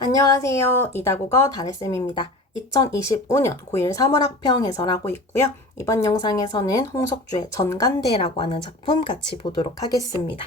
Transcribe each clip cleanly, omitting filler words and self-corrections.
안녕하세요. 이다국어 다래쌤입니다. 2025년 고1 3월학평 해설하고 있고요. 이번 영상에서는 홍석주의 전간대라고 하는 작품 같이 보도록 하겠습니다.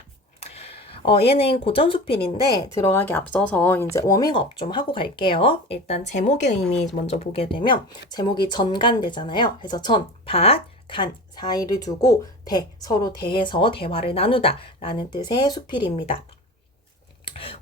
얘는 고전수필인데 들어가기 앞서서 이제 워밍업 좀 하고 갈게요. 일단 제목의 의미 먼저 보게 되면 제목이 전간대잖아요. 그래서 전, 밭, 간 사이를 두고 대, 서로 대해서 대화를 나누다 라는 뜻의 수필입니다.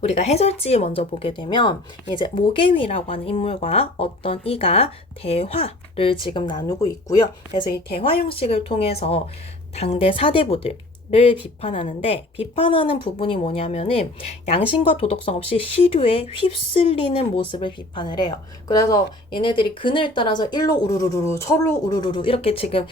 우리가 해설지 먼저 보게 되면 이제 모계위라고 하는 인물과 어떤 이가 대화를 지금 나누고 있고요. 그래서 이 대화 형식을 통해서 당대 사대부들 를 비판하는데 비판하는 부분이 뭐냐면은 양심과 도덕성 없이 시류에 휩쓸리는 모습을 비판을 해요. 그래서 얘네들이 그늘 따라서 일로 우르르르 저로 우르르르 이렇게 지금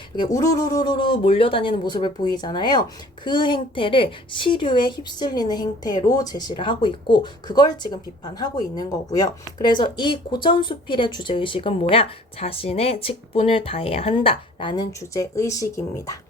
우르르르르 몰려다니는 모습을 보이잖아요. 그 행태를 시류에 휩쓸리는 행태로 제시를 하고 있고 그걸 지금 비판하고 있는 거고요. 그래서 이 고전수필의 주제의식은 뭐야? 자신의 직분을 다해야 한다 라는 주제의식입니다.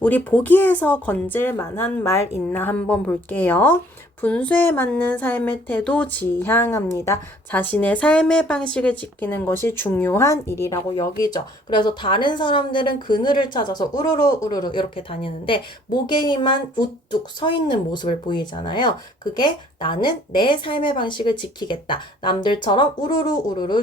우리 보기에서 건질 만한 말 있나 한번 볼게요. 분수에 맞는 삶의 태도 지향합니다. 자신의 삶의 방식을 지키는 것이 중요한 일이라고 여기죠. 그래서 다른 사람들은 그늘을 찾아서 우르르 우르르 이렇게 다니는데 모계위만 우뚝 서 있는 모습을 보이잖아요. 그게 나는 내 삶의 방식을 지키겠다. 남들처럼 우르르 우르르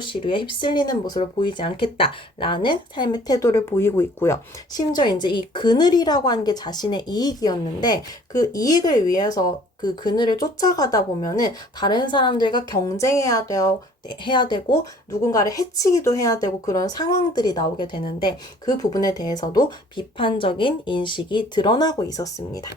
시류에 휩쓸리는 모습을 보이지 않겠다. 라는 삶의 태도를 보이고 있고요. 심지어 이제 이 그늘이라고 하는 게 자신의 이익이었는데 그 이익을 위해서 그 그늘을 쫓아가다 보면은 다른 사람들과 경쟁해야 되고 누군가를 해치기도 해야 되고 그런 상황들이 나오게 되는데 그 부분에 대해서도 비판적인 인식이 드러나고 있었습니다.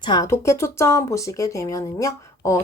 자, 독해 초점 보시게 되면은요,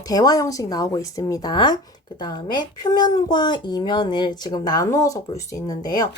대화 형식 나오고 있습니다. 그 다음에 표면과 이면을 지금 나누어서 볼 수 있는데요.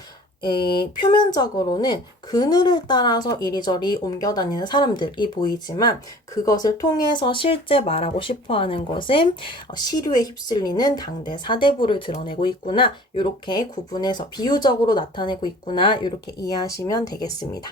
표면적으로는 그늘을 따라서 이리저리 옮겨다니는 사람들이 보이지만 그것을 통해서 실제 말하고 싶어하는 것은 시류에 휩쓸리는 당대 사대부를 드러내고 있구나 이렇게 구분해서 비유적으로 나타내고 있구나 이렇게 이해하시면 되겠습니다.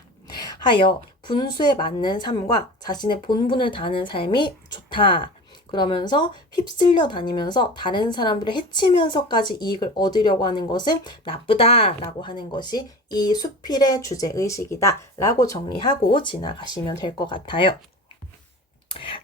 하여 분수에 맞는 삶과 자신의 본분을 다하는 삶이 좋다. 그러면서 휩쓸려 다니면서 다른 사람들을 해치면서까지 이익을 얻으려고 하는 것은 나쁘다라고 하는 것이 이 수필의 주제의식이다 라고 정리하고 지나가시면 될 것 같아요.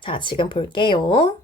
자, 지금 볼게요.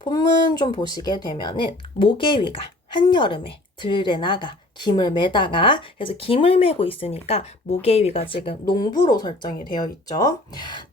본문 좀 보시게 되면은 모계위가 한여름에 들에 나가 김을 매다가 그래서 김을 매고 있으니까 모계위가 지금 농부로 설정이 되어 있죠.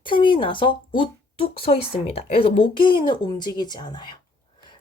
틈이 나서 우뚝 서 있습니다. 그래서 모계위는 움직이지 않아요.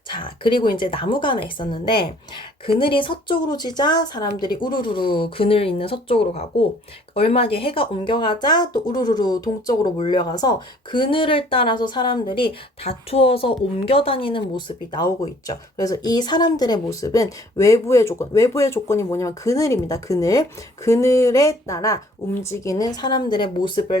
자, 그리고 이제 나무가 하나 있었는데 그늘이 서쪽으로 지자 사람들이 우르르르 그늘 있는 서쪽으로 가고 얼마 뒤에 해가 옮겨가자 또 우르르르 동쪽으로 몰려가서 그늘을 따라서 사람들이 다투어서 옮겨다니는 모습이 나오고 있죠. 그래서 이 사람들의 모습은 외부의 조건이 뭐냐면 그늘입니다. 그늘에 따라 움직이는 사람들의 모습을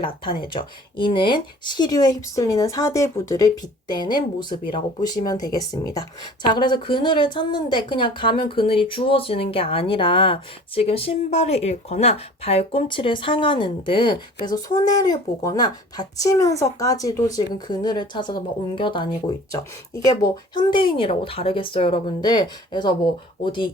나타내죠. 이는 시류에 휩쓸리는 사대부들을 빗대는 모습이라고 보시면 되겠습니다. 자, 그래서 그늘을 찾는데 그냥 가면 그늘이 주어지는 게 아니라 지금 신발을 잃거나 발꿈치를 상하는 등 그래서 손해를 보거나 다치면서까지도 지금 그늘을 찾아서 막 옮겨 다니고 있죠. 이게 뭐 현대인이라고 다르겠어요, 여러분들. 그래서 뭐 어디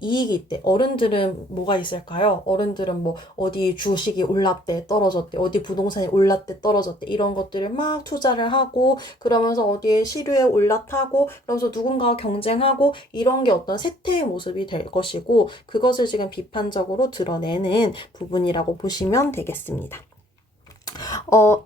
이익이 있대. 어른들은 뭐가 있을까요? 어른들은 뭐 어디 주식이 올랐대, 떨어졌대, 어디 부동산이 올랐대, 떨어졌대 이런 것들을 막 투자를 하고 그러면서 어디에 시류에 올라타고 그러면서 누군가와 경쟁하고 이런 게 어떤 세태의 모습이 될 것이고 그것을 지금 비판적으로 드러내는 부분이라고 보시면 되겠습니다.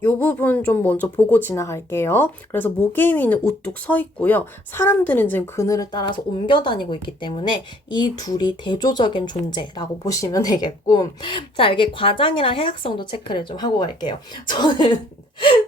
요 부분 좀 먼저 보고 지나갈게요. 그래서 모계위는 우뚝 서 있고요. 사람들은 지금 그늘을 따라서 옮겨 다니고 있기 때문에 이 둘이 대조적인 존재라고 보시면 되겠고 자, 여기 과장이랑 해학성도 체크를 좀 하고 갈게요.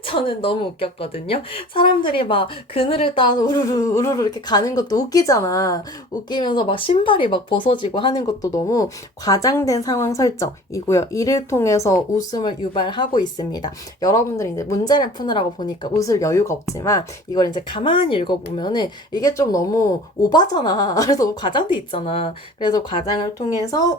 저는 너무 웃겼거든요. 사람들이 막 그늘을 따라서 우르르 이렇게 가는 것도 웃기잖아. 웃기면서 막 신발이 막 벗어지고 하는 것도 너무 과장된 상황 설정이고요. 이를 통해서 웃음을 유발하고 있습니다. 여러분들이 이제 문제를 푸느라고 보니까 웃을 여유가 없지만 이걸 이제 가만히 읽어보면은 이게 좀 너무 오바잖아. 그래서 과장돼 있잖아. 그래서 과장을 통해서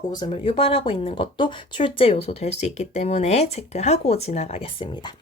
웃음을 유발하고 있는 것도 출제 요소 될 수 있기 때문에 체크하고 지나가겠습니다.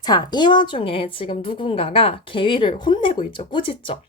자, 이 와중에 지금 누군가가 개위를 혼내고 있죠. 꾸짖죠.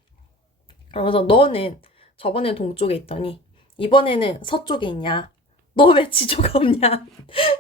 그러면서 너는 저번엔 동쪽에 있더니 이번에는 서쪽에 있냐? 너 왜 지조가 없냐?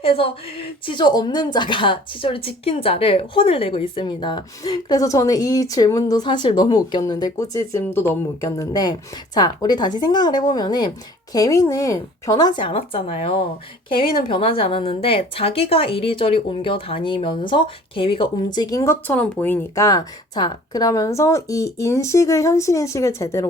해서 지조 없는 자가 지조를 지킨 자를 혼을 내고 있습니다. 그래서 저는 이 질문도 사실 너무 웃겼는데, 꾸짖음도 너무 웃겼는데, 자, 우리 다시 생각을 해보면은, 개위는 변하지 않았잖아요. 개위는 변하지 않았는데, 자기가 이리저리 옮겨 다니면서 개위가 움직인 것처럼 보이니까, 자, 그러면서 이 현실 인식을 제대로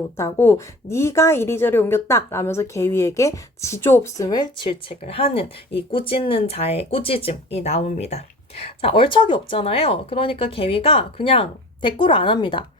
못하고, 네가 이리저리 옮겼다 라면서 개위에게 지조 없음을 질책을 하는 이 꾸짖는 자의 꾸짖음이 나옵니다. 자, 얼척이 없잖아요. 그러니까 개위가 그냥 대꾸를 안 합니다.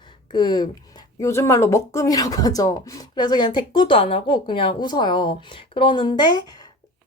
요즘 말로 먹금이라고 하죠. 그래서 그냥 대꾸도 안 하고 그냥 웃어요. 그러는데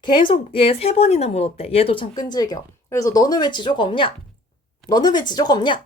계속 얘 3번이나 물었대. 얘도 참 끈질겨. 그래서 너는 왜 지조가 없냐? 너는 왜 지조가 없냐?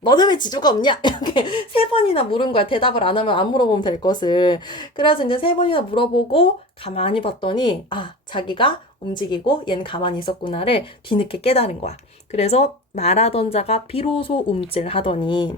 너는 왜 지조가 없냐? 이렇게 3번이나 물은 거야. 대답을 안 하면 안 물어보면 될 것을. 그래서 이제 3번이나 물어보고 가만히 봤더니, 아, 자기가 움직이고 얘는 가만히 있었구나를 뒤늦게 깨달은 거야. 그래서 말하던 자가 비로소 움찔하더니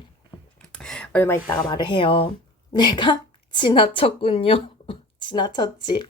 얼마 있다가 말을 해요. 내가 지나쳤군요. 지나쳤지.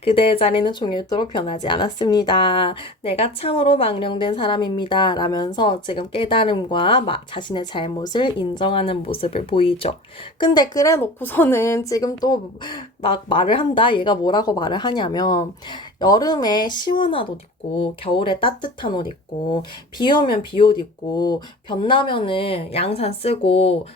그대의 자리는 종일토록 변하지 않았습니다. 내가 참으로 망령된 사람입니다. 라면서 지금 깨달음과 자신의 잘못을 인정하는 모습을 보이죠. 근데 그래 놓고서는 지금 또 막 말을 한다. 얘가 뭐라고 말을 하냐면, 여름에 시원한 옷 입고 겨울에 따뜻한 옷 입고 비 오면 비옷 입고 볕 나면은 양산 쓰고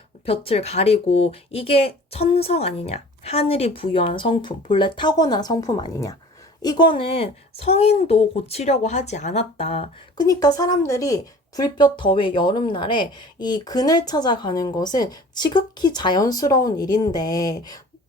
볕을 가리고, 이게 천성 아니냐? 하늘이 부여한 성품, 본래 타고난 성품 아니냐? 이거는 성인도 고치려고 하지 않았다. 그러니까 사람들이 불볕 더위 여름날에 이 그늘 찾아가는 것은 지극히 자연스러운 일인데,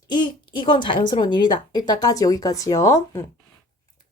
이건 자연스러운 일이다. 일단까지 여기까지요.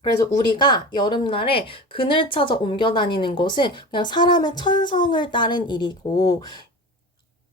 그래서 우리가 여름날에 그늘 찾아 옮겨 다니는 것은 그냥 사람의 천성을 따른 일이고,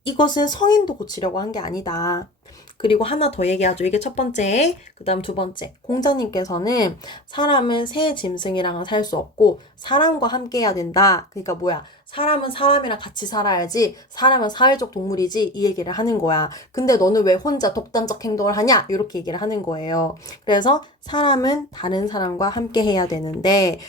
이것은 성인도 고치려고 한 게 아니다. 그리고 하나 더 얘기하죠. 이게 첫 번째, 그 다음 두 번째. 공자님께서는 사람은 새 짐승이랑은 살 수 없고 사람과 함께 해야 된다. 그러니까 뭐야? 사람은 사람이랑 같이 살아야지, 사람은 사회적 동물이지, 이 얘기를 하는 거야. 근데 너는 왜 혼자 독단적 행동을 하냐? 이렇게 얘기를 하는 거예요. 그래서 사람은 다른 사람과 함께 해야 되는데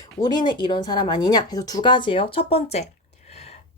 우리는 이런 사람 아니냐? 그래서 두 가지예요. 첫 번째,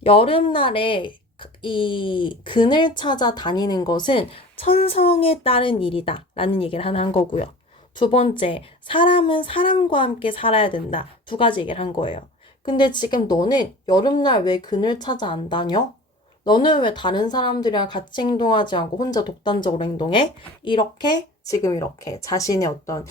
여름날에 이 그늘 찾아 다니는 것은 천성에 따른 일이다 라는 얘기를 하나 한 거고요. 두 번째, 사람은 사람과 함께 살아야 된다. 두 가지 얘기를 한 거예요. 근데 지금 너는 여름날 왜 그늘 찾아 안 다녀? 너는 왜 다른 사람들이랑 같이 행동하지 않고 혼자 독단적으로 행동해? 이렇게 지금 이렇게 자신의 어떤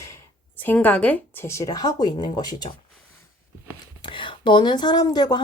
생각을 제시를 하고 있는 것이죠. 너는 사람들과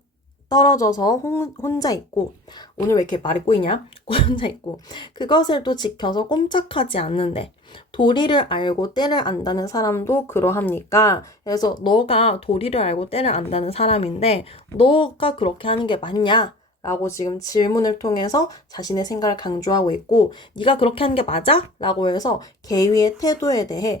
떨어져서 혼자 있고, 오늘 왜 이렇게 말이 꼬이냐? 혼자 있고, 그것을 또 지켜서 꼼짝하지 않는데, 도리를 알고 때를 안다는 사람도 그러합니까? 그래서 너가 도리를 알고 때를 안다는 사람인데 너가 그렇게 하는 게 맞냐? 라고 지금 질문을 통해서 자신의 생각을 강조하고 있고, 네가 그렇게 하는 게 맞아? 라고 해서 개위의 태도에 대해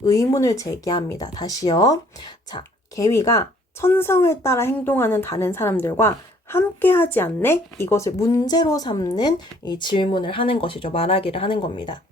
의문을 제기합니다. 다시요. 자, 개위가 천성을 따라 행동하는 다른 사람들과 함께 하지 않네? 이것을 문제로 삼는 이 질문을 하는 것이죠. 말하기를 하는 겁니다.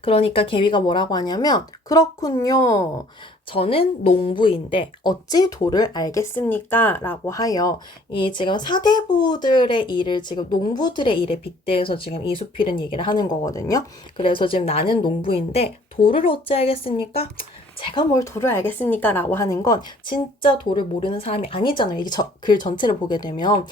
그러니까 개위가 뭐라고 하냐면, 그렇군요. 저는 농부인데 어찌 도를 알겠습니까? 라고 하여 이 지금 사대부들의 일을 지금 농부들의 일에 빗대서 지금 이수필은 얘기를 하는 거거든요. 그래서 지금 나는 농부인데 도를 어찌 알겠습니까? 제가 뭘 도를 알겠습니까? 라고 하는 건 진짜 도를 모르는 사람이 아니잖아요. 이게 글 전체를 보게 되면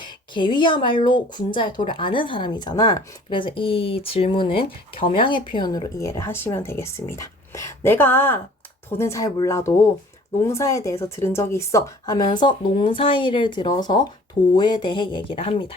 개위야말로 군자의 도를 아는 사람이잖아. 그래서 이 질문은 겸양의 표현으로 이해를 하시면 되겠습니다. 내가 도는 잘 몰라도 농사에 대해서 들은 적이 있어 하면서 농사일을 들어서 도에 대해 얘기를 합니다.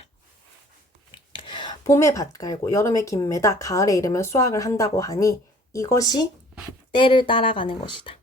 봄에 밭 갈고 여름에 김 매다 가을에 이르면 수확을 한다고 하니 이것이 때를 따라가는 것이다.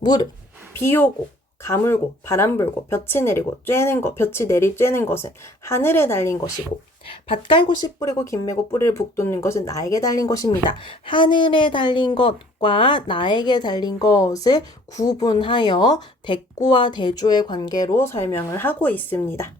무릇 비 오고 가물고 바람 불고 볕이 내리고 쬐는 것, 볕이 내리 쬐는 것은 하늘에 달린 것이고, 밭 깔고 씨 뿌리고 김 매고 뿌리를 북돋는 것은 나에게 달린 것입니다. 하늘에 달린 것과 나에게 달린 것을 구분하여 대꾸와 대조의 관계로 설명을 하고 있습니다.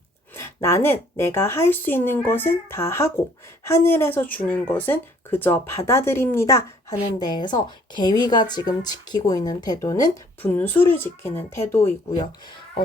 나는 내가 할 수 있는 것은 다 하고 하늘에서 주는 것은 그저 받아들입니다 하는 데에서 개위가 지금 지키고 있는 태도는 분수를 지키는 태도이고요.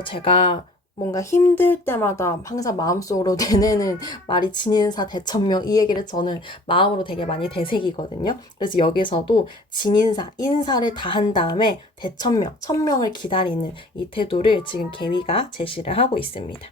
제가 뭔가 힘들 때마다 항상 마음속으로 내내는 말이 진인사 대천명, 이 얘기를 저는 마음으로 되게 많이 되새기거든요. 그래서 여기서도 진인사, 인사를 다 한 다음에 대천명, 천명을 기다리는 이 태도를 지금 개위가 제시를 하고 있습니다.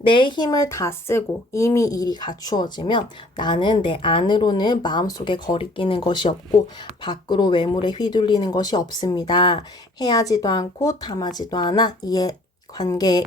내 힘을 다 쓰고 이미 일이 갖추어지면 나는 내 안으로는 마음속에 거리끼는 것이 없고 밖으로 외물에 휘둘리는 것이 없습니다. 해하지도 않고 탐하지도 않아. 이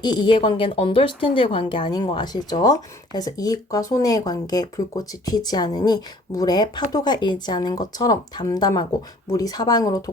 이해관계는 understand의 관계 아닌 거 아시죠? 그래서 이익과 손해의 관계, 불꽃이 튀지 않으니 물에 파도가 일지 않은 것처럼 담담하고 물이 사방으로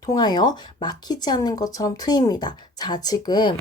통하여 막히지 않는 것처럼 트입니다. 자, 지금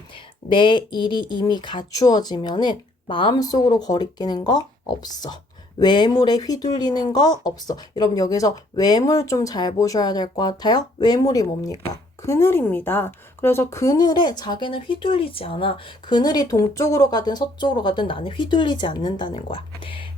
내 일이 이미 갖추어지면은 마음속으로 거리끼는 거 없어. 외물에 휘둘리는 거 없어. 여러분 여기서 외물 좀 잘 보셔야 될 것 같아요. 외물이 뭡니까? 그늘입니다. 그래서 그늘에 자기는 휘둘리지 않아. 그늘이 동쪽으로 가든 서쪽으로 가든 나는 휘둘리지 않는다는 거야.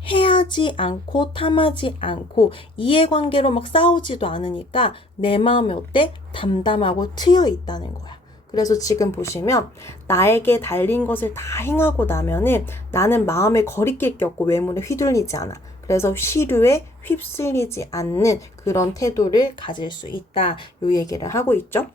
해하지 않고 탐하지 않고 이해관계로 막 싸우지도 않으니까 내 마음이 어때? 담담하고 트여 있다는 거야. 그래서 지금 보시면 나에게 달린 것을 다 행하고 나면은 나는 마음에 거리낄 게 없고 외물에 휘둘리지 않아. 그래서 시류에 휩쓸리지 않는 그런 태도를 가질 수 있다. 요 얘기를 하고 있죠.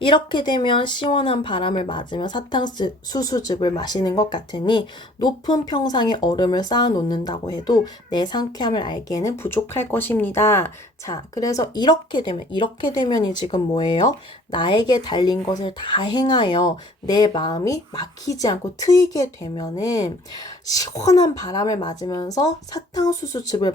이렇게 되면 시원한 바람을 맞으며 사탕수수즙을 마시는 것 같으니 높은 평상에 얼음을 쌓아 놓는다고 해도 내 상쾌함을 알기에는 부족할 것입니다. 자, 그래서 이렇게 되면이 지금 뭐예요? 나에게 달린 것을 다 행하여 내 마음이 막히지 않고 트이게 되면은 시원한 바람을 맞으면서 사탕수수즙을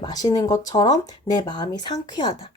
마시는 것처럼 내 마음이 상쾌하다.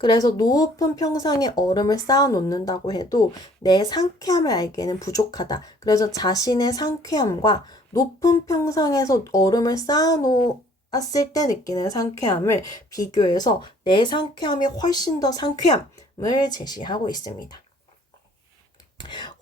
그래서 높은 평상에 얼음을 쌓아 놓는다고 해도 내 상쾌함을 알기에는 부족하다. 그래서 자신의 상쾌함과 높은 평상에서 얼음을 쌓아 놓았을 때 느끼는 상쾌함을 비교해서 내 상쾌함이 훨씬 더 상쾌함을 제시하고 있습니다.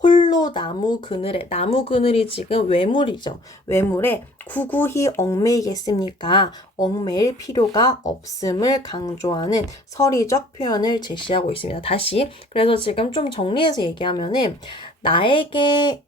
홀로 나무 그늘이 지금 외물이죠. 외물에 구구히 얽매이겠습니까? 얽매일 필요가 없음을 강조하는 서리적 표현을 제시하고 있습니다. 다시, 그래서 지금 좀 정리해서 얘기하면은 나에게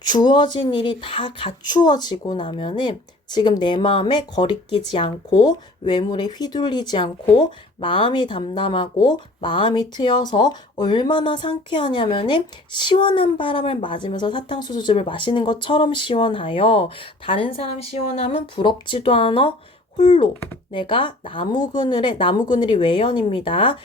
주어진 일이 다 갖추어지고 나면은 지금 내 마음에 거리끼지 않고 외물에 휘둘리지 않고 마음이 담담하고 마음이 트여서 얼마나 상쾌하냐면은 시원한 바람을 맞으면서 사탕수수즙을 마시는 것처럼 시원하여 다른 사람 시원함은 부럽지도 않아. 홀로 내가 나무 그늘이 외연입니다.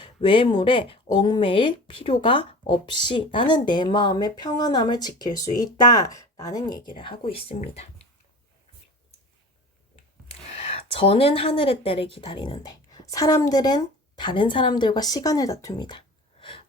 외물에 얽매일 필요가 없이 나는 내 마음의 평안함을 지킬 수 있다. 라는 얘기를 하고 있습니다. 저는 하늘의 때를 기다리는데 사람들은 다른 사람들과 시간을 다툽니다.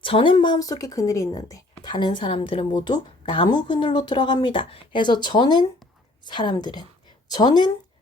저는 마음속에 그늘이 있는데 다른 사람들은 모두 나무 그늘로 들어갑니다. 그래서 저는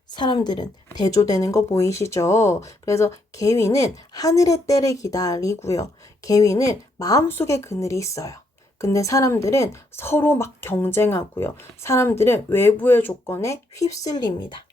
사람들은 대조되는 거 보이시죠? 그래서 개위는 하늘의 때를 기다리고요. 개위는 마음속에 그늘이 있어요. 근데 사람들은 서로 막 경쟁하고요. 사람들은 외부의 조건에 휩쓸립니다.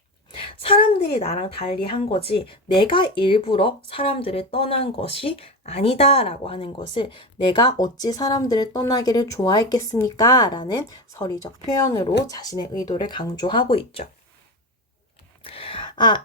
사람들이 나랑 달리 한 거지 내가 일부러 사람들을 떠난 것이 아니다 라고 하는 것을 내가 어찌 사람들을 떠나기를 좋아했겠습니까? 라는 서리적 표현으로 자신의 의도를 강조하고 있죠.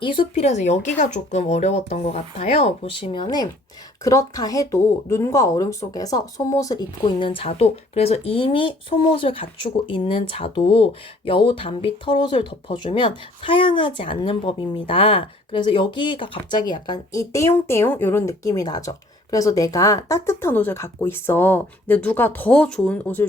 이수필에서 여기가 조금 어려웠던 것 같아요. 보시면은 그렇다 해도 눈과 얼음 속에서 솜옷을 입고 있는 자도 그래서 이미 솜옷을 갖추고 있는 자도 여우 담비 털옷을 덮어주면 사양하지 않는 법입니다. 그래서 여기가 갑자기 약간 이 떼용떼용 이런 느낌이 나죠. 그래서 내가 따뜻한 옷을 갖고 있어. 근데 누가 더 좋은 옷을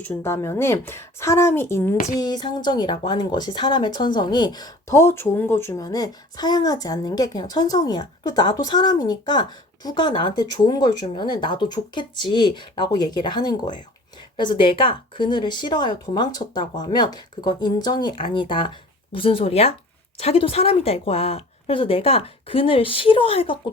준다면은 사람이 인지상정이라고 하는 것이 사람의 천성이 더 좋은 거 주면은 사양하지 않는 게 그냥 천성이야. 그리고 나도 사람이니까 누가 나한테 좋은 걸 주면은 나도 좋겠지 라고 얘기를 하는 거예요. 그래서 내가 그늘을 싫어하여 도망쳤다고 하면 그건 인정이 아니다. 무슨 소리야? 자기도 사람이다 이거야. 그래서 내가 그늘 싫어해갖고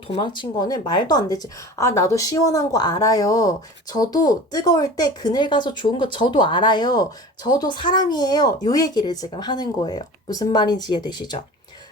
도망친 거는 말도 안 되지. 아, 나도 시원한 거 알아요. 저도 뜨거울 때 그늘 가서 좋은 거 저도 알아요. 저도 사람이에요. 요 얘기를 지금 하는 거예요. 무슨 말인지 이해되시죠?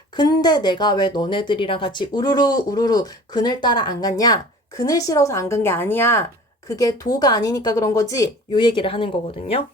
근데 내가 왜 너네들이랑 같이 우르르 우르르 그늘 따라 안 갔냐? 그늘 싫어서 안 간 게 아니야. 그게 도가 아니니까 그런 거지. 요 얘기를 하는 거거든요.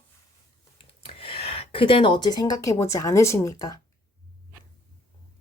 그대는 어찌 생각해보지 않으십니까?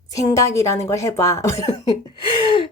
생각이라는 걸 해봐.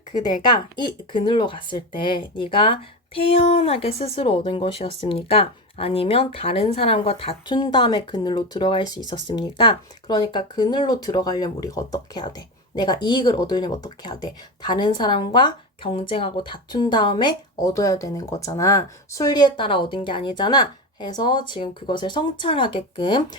그대가 이 그늘로 갔을 때 네가 태연하게 스스로 얻은 것이었습니까? 아니면 다른 사람과 다툰 다음에 그늘로 들어갈 수 있었습니까? 그러니까 그늘로 들어가려면 우리가 어떻게 해야 돼? 내가 이익을 얻으려면 어떻게 해야 돼? 다른 사람과 경쟁하고 다툰 다음에 얻어야 되는 거잖아. 순리에 따라 얻은 게 아니잖아. 해서 지금 그것을 성찰하게끔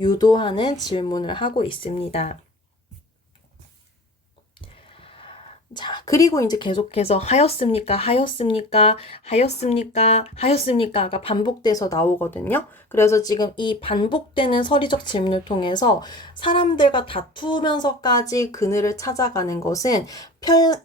유도하는 질문을 하고 있습니다. 자, 그리고 이제 계속해서 하였습니까? 하였습니까? 하였습니까? 하였습니까?가 반복돼서 나오거든요. 그래서 지금 이 반복되는 서리적 질문을 통해서 사람들과 다투면서까지 그늘을 찾아가는 것은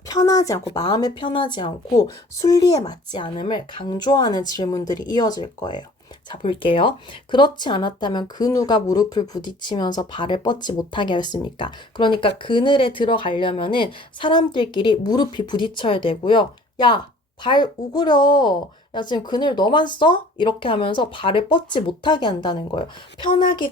편하지 않고, 마음에 편하지 않고 순리에 맞지 않음을 강조하는 질문들이 이어질 거예요. 자, 볼게요. 그렇지 않았다면 그 누가 무릎을 부딪히면서 발을 뻗지 못하게 하였습니까? 그러니까 그늘에 들어가려면은 사람들끼리 무릎이 부딪혀야 되고요. 야, 발 우그려. 야, 지금 그늘 너만 써? 이렇게 하면서 발을 뻗지 못하게 한다는 거예요. 편하게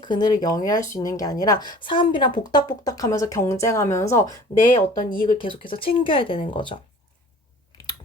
그늘을 영위할 수 있는 게 아니라 사람들이랑 복닥복닥 하면서 경쟁하면서 내 어떤 이익을 계속해서 챙겨야 되는 거죠.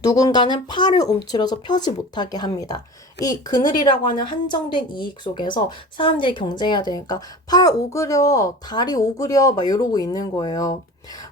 누군가는 팔을 움츠려서 펴지 못하게 합니다. 이 그늘이라고 하는 한정된 이익 속에서 사람들이 경쟁해야 되니까 팔 오그려, 다리 오그려 막 이러고 있는 거예요.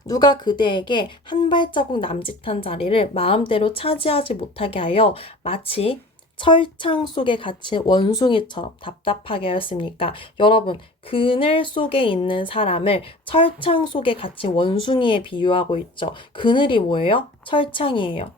누가 그대에게 한 발자국 남짓한 자리를 마음대로 차지하지 못하게 하여 마치 철창 속에 갇힌 원숭이처럼 답답하게 하였습니까? 여러분, 그늘 속에 있는 사람을 철창 속에 갇힌 원숭이에 비유하고 있죠. 그늘이 뭐예요? 철창이에요.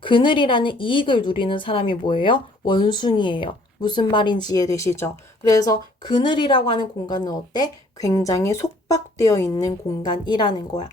그늘이라는 이익을 누리는 사람이 뭐예요? 원숭이에요. 무슨 말인지 이해되시죠? 그래서 그늘이라고 하는 공간은 어때? 굉장히 속박되어 있는 공간이라는 거야.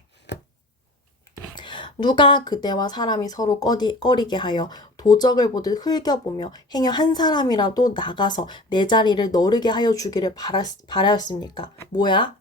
누가 그대와 사람이 서로 꺼리게 하여 도적을 보듯 흘겨보며 행여 한 사람이라도 나가서 내 자리를 너르게 하여 주기를 바라였습니까? 뭐야?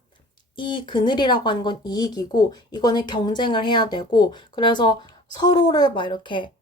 이 그늘이라고 하는 건 이익이고 이거는 경쟁을 해야 되고 그래서 서로를 막 이렇게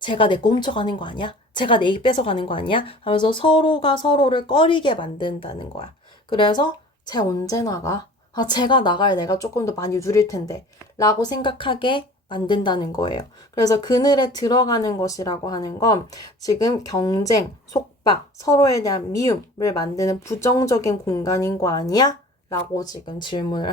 제가 내 거 훔쳐가는 거 아니야? 제가 내 입 뺏어가는 거 아니야? 하면서 서로가 서로를 꺼리게 만든다는 거야. 그래서 쟤 언제 나가? 아, 제가 나가야 내가 조금 더 많이 누릴 텐데 라고 생각하게 만든다는 거예요. 그래서 그늘에 들어가는 것이라고 하는 건 지금 경쟁, 속박, 서로에 대한 미움을 만드는 부정적인 공간인 거 아니야? 라고 지금 질문을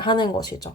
하는 것이죠.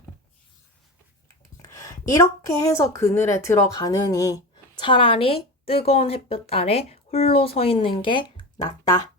이렇게 해서 그늘에 들어가느니 차라리 뜨거운 햇볕 아래 홀로 서 있는 게 낫다.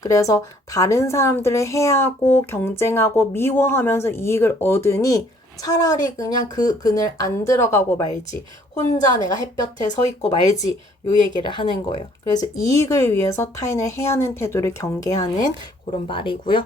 그래서 다른 사람들을 해하고 경쟁하고 미워하면서 이익을 얻으니 차라리 그냥 그 그늘 안 들어가고 말지. 혼자 내가 햇볕에 서 있고 말지. 요 얘기를 하는 거예요. 그래서 이익을 위해서 타인을 해하는 태도를 경계하는 그런 말이고요.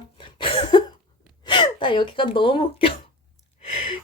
나 여기가 너무 웃겨.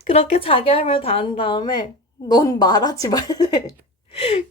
그렇게 자기 할 말 다 한 다음에 넌 말하지 말래.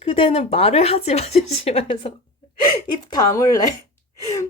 그대는 말을 하지 마. 심심해서 입 다물래.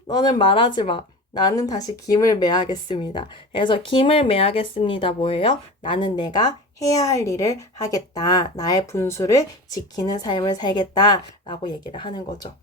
너는 말하지 마. 나는 다시 김을 매하겠습니다. 그래서 김을 매하겠습니다. 뭐예요? 나는 내가 해야 할 일을 하겠다. 나의 분수를 지키는 삶을 살겠다. 라고 얘기를 하는 거죠.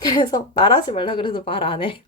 그래서 말하지 말라 그래도 말 안 해.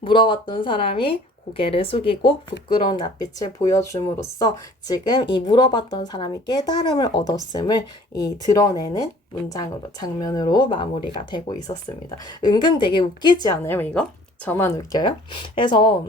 물어봤던 사람이 고개를 숙이고 부끄러운 낯빛을 보여줌으로써 지금 이 물어봤던 사람이 깨달음을 얻었음을 이 드러내는 문장으로, 장면으로 마무리가 되고 있었습니다. 은근 되게 웃기지 않아요, 이거? 저만 웃겨요? 그래서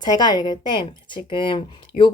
제가 읽을 때 지금 요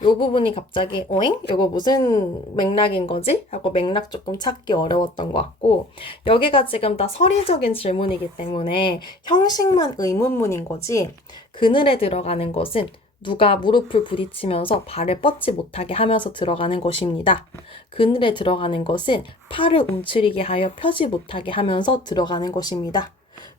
부분이 갑자기 오잉? 이거 무슨 맥락인 거지? 하고 맥락 조금 찾기 어려웠던 것 같고 여기가 지금 다 서리적인 질문이기 때문에 형식만 의문문인 거지 그늘에 들어가는 것은 누가 무릎을 부딪히면서 발을 뻗지 못하게 하면서 들어가는 것입니다. 그늘에 들어가는 것은 팔을 움츠리게 하여 펴지 못하게 하면서 들어가는 것입니다.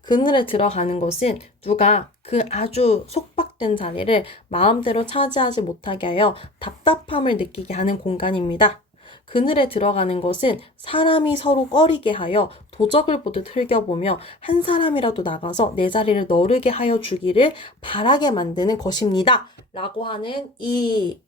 그늘에 들어가는 것은 누가 그 아주 속박된 자리를 마음대로 차지하지 못하게 하여 답답함을 느끼게 하는 공간입니다. 그늘에 들어가는 것은 사람이 서로 꺼리게 하여 도적을 보듯 흘겨보며 한 사람이라도 나가서 내 자리를 너르게 하여 주기를 바라게 만드는 것입니다. 라고 하는 이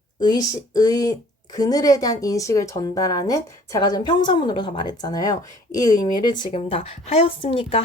그늘에 대한 인식을 전달하는, 제가 지금 평서문으로 다 말했잖아요. 이 의미를 지금 다 하였습니까?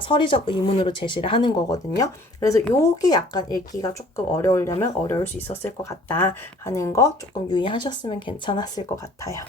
서리적 의문으로 제시를 하는 거거든요. 그래서 요게 약간 읽기가 조금 어려우려면 어려울 수 있었을 것 같다 하는 거 조금 유의하셨으면 괜찮았을 것 같아요.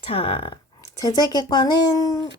자, 제재객관은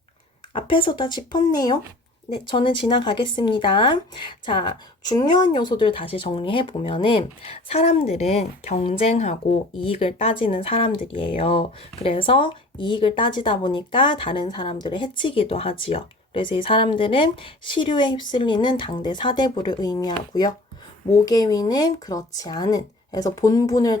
앞에서 다 짚었네요. 네, 저는 지나가겠습니다. 자, 중요한 요소들 다시 정리해 보면은 사람들은 경쟁하고 이익을 따지는 사람들이에요. 그래서 이익을 따지다 보니까 다른 사람들을 해치기도 하지요. 그래서 이 사람들은 시류에 휩쓸리는 당대 사대부를 의미하고요. 모계위는 그렇지 않은, 그래서 본분을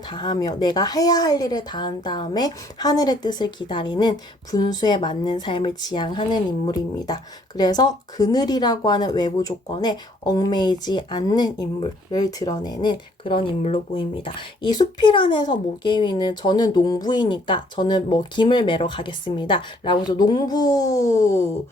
다하며 내가 해야 할 일을 다한 다음에 하늘의 뜻을 기다리는 분수에 맞는 삶을 지향하는 인물입니다. 그래서 그늘이라고 하는 외부 조건에 얽매이지 않는 인물을 드러내는 그런 인물로 보입니다. 이 수필안에서 모계위는 저는 농부이니까 저는 뭐 김을 매러 가겠습니다. 라고 해서 농부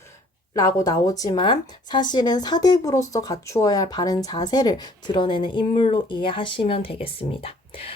라고 나오지만 사실은 사대부로서 갖추어야 할 바른 자세를 드러내는 인물로 이해하시면 되겠습니다.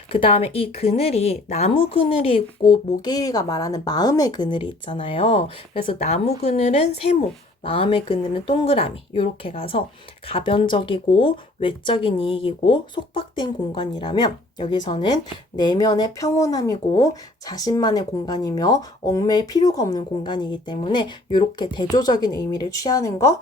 그 다음에 이 그늘이 나무 그늘이 있고 모계위가 말하는 마음의 그늘이 있잖아요. 그래서 나무 그늘은 세모, 마음의 그늘은 동그라미, 이렇게 가서 가변적이고 외적인 이익이고 속박된 공간이라면 여기서는 내면의 평온함이고 자신만의 공간이며 얽매일 필요가 없는 공간이기 때문에 이렇게 대조적인 의미를 취하는 거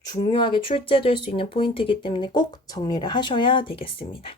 중요하게 출제될 수 있는 포인트이기 때문에 꼭 정리를 하셔야 되겠습니다.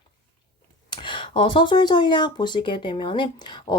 서술 전략 보시게 되면은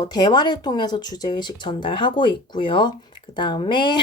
대화를 통해서 주제의식 전달하고 있고요. 그 다음에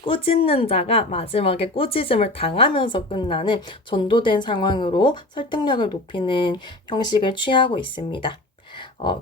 꾸짖는 자가 마지막에 꾸짖음을 당하면서 끝나는 전도된 상황으로 설득력을 높이는 형식을 취하고 있습니다.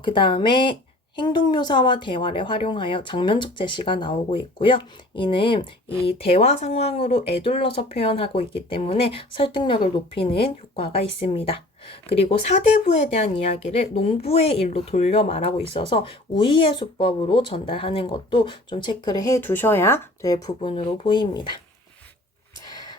그 다음에 행동묘사와 대화를 활용하여 장면적 제시가 나오고 있고요. 이는 이 대화 상황으로 에둘러서 표현하고 있기 때문에 설득력을 높이는 효과가 있습니다. 그리고 사대부에 대한 이야기를 농부의 일로 돌려 말하고 있어서 우의의 수법으로 전달하는 것도 좀 체크를 해 두셔야 될 부분으로 보입니다.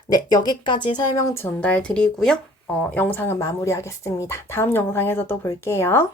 네, 여기까지 설명 전달 드리고요. 영상은 마무리하겠습니다. 다음 영상에서 또 볼게요.